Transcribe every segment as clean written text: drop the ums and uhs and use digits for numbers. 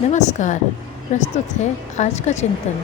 नमस्कार। प्रस्तुत है आज का चिंतन।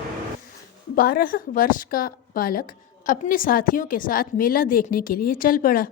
12 वर्ष का बालक अपने साथियों के साथ मेला देखने के लिए चल पड़ा।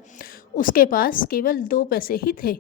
उसके पास केवल 2 पैसे ही थे।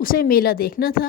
उसे मेला देखना था।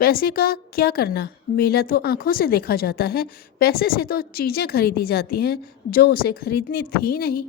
पैसे का क्या करना, मेला तो आंखों से देखा जाता है। पैसे से तो चीज़ें खरीदी जाती हैं जो उसे खरीदनी थी नहीं।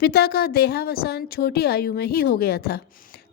पिता का देहावसान छोटी आयु में ही हो गया था।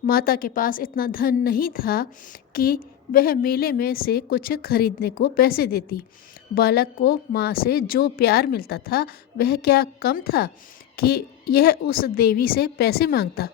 माता के पास इतना धन नहीं था कि वह मेले में से कुछ खरीदने को पैसे देती। बालक को माँ से जो प्यार मिलता था वह क्या कम था कि यह उस देवी से पैसे मांगता।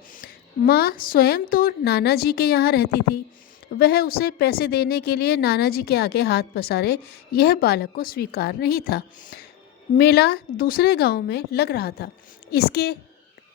माँ स्वयं तो नाना जी के यहाँ रहती थी। वह उसे पैसे देने के लिए नाना जी के आगे हाथ पसारे, यह बालक को स्वीकार नहीं था। मेला दूसरे गांव में लग रहा था। इसके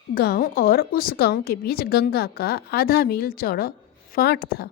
गांव और उस गांव के बीच गंगा का आधा मील चौड़ा फाट था।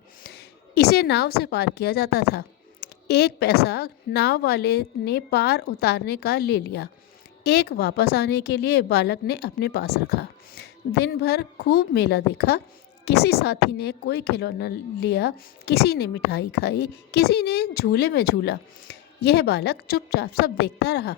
इसे नाव से पार किया जाता था। 1 पैसा नाव वाले ने पार उतारने का ले लिया। 1 वापस आने के लिए बालक ने अपने पास रखा। दिन भर खूब मेला देखा। किसी साथी ने कोई खिलौना लिया, किसी ने मिठाई खाई, किसी ने झूले में झूला। यह बालक चुपचाप सब देखता रहा।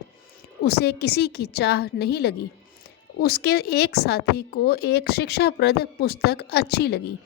उसे किसी की चाह नहीं लगी। उसके एक साथी को एक शिक्षाप्रद पुस्तक अच्छी लगी।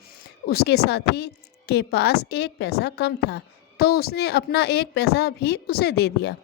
उसके साथी के पास 1 पैसा कम था तो उसने अपना 1 पैसा भी उसे दे दिया।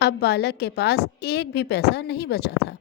अब बालक के पास 1 भी पैसा नहीं बचा था।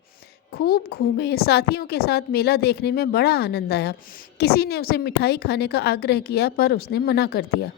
खूब घूमे, साथियों के साथ मेला देखने में बड़ा आनंद आया। किसी ने उसे मिठाई खाने का आग्रह किया पर उसने मना कर दिया।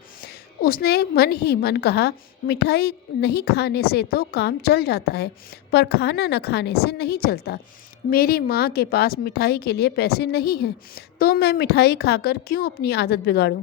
उसने मन ही मन कहा, मिठाई नहीं खाने से तो काम चल जाता है, पर खाना न खाने से नहीं चलता। मेरी माँ के पास मिठाई के लिए पैसे नहीं हैं, तो मैं मिठाई खाकर क्यों अपनी आदत बिगाड़ूं।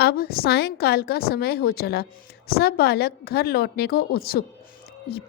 अब सायंकाल का समय हो चला। सब बालक घर लौटने को उत्सुक,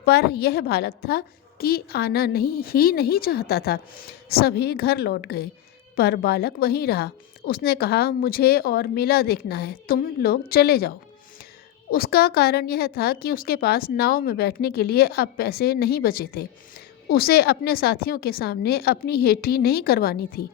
पर यह बालक था कि आना नहीं चाहता था। सभी घर लौट गए, पर बालक वहीं रहा। उसने कहा, मुझे और मेला देखना है, तुम लोग चले जाओ। उसका कारण यह था कि उसके पास नाव में बैठने के लिए अब पैसे नहीं बचे थे। उसे अपने साथियों के सामने अपनी हेठी नहीं करवानी थी।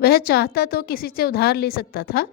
वह चाहता तो किसी से उधार ले सकता था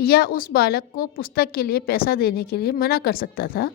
या उस बालक को पुस्तक के लिए पैसा देने के लिए मना कर सकता था,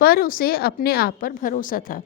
पर उसे अपने आप पर भरोसा था।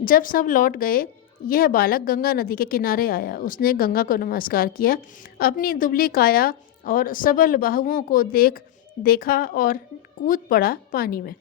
जब सब लौट गए, यह बालक गंगा नदी के किनारे आया। उसने गंगा को नमस्कार किया। अपनी दुबली काया और सबल बाहुओं को देखा और कूद पड़ा पानी में।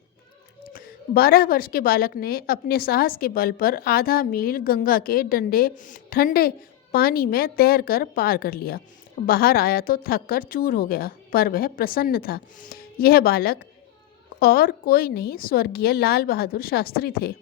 12 वर्ष के बालक ने अपने साहस के बल पर आधा मील गंगा के ठंडे पानी में तैरकर पार कर लिया। बाहर आया तो थक कर चूर हो गया, पर वह प्रसन्न था। यह बालक और कोई नहीं, स्वर्गीय लाल बहादुर शास्त्री थे,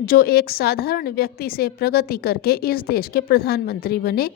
जो एक साधारण व्यक्ति से प्रगति करके इस देश के प्रधानमंत्री बने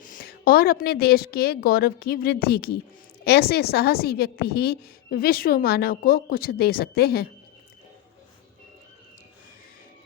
और अपने देश के गौरव की वृद्धि की। ऐसे साहसी व्यक्ति ही विश्व मानव को कुछ दे सकते हैं।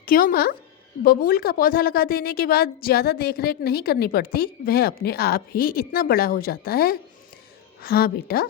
क्यों माँ? बबूल का पौधा लगा देने के बाद ज़्यादा देखरेख नहीं करनी पड़ती, वह अपने आप ही इतना बड़ा हो जाता है। हाँ बेटा,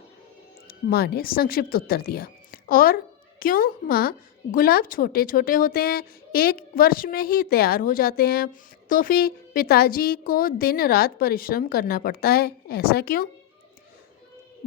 माँ ने संक्षिप्त उत्तर दिया। और क्यों माँ? गुलाब छोटे छोटे होते हैं, 1 वर्ष में ही तैयार हो जाते हैं, तो फिर पिताजी को दिन रात परिश्रम करना पड़ता है, ऐसा क्यों?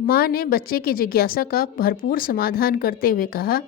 माँ ने बच्चे की जिज्ञासा का भरपूर समाधान करते हुए कहा,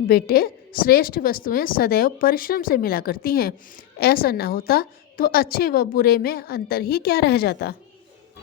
बेटे, श्रेष्ठ वस्तुएं सदैव परिश्रम से मिला करती हैं। ऐसा न होता तो अच्छे व बुरे में अंतर ही क्या रह जाता।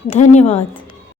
धन्यवाद।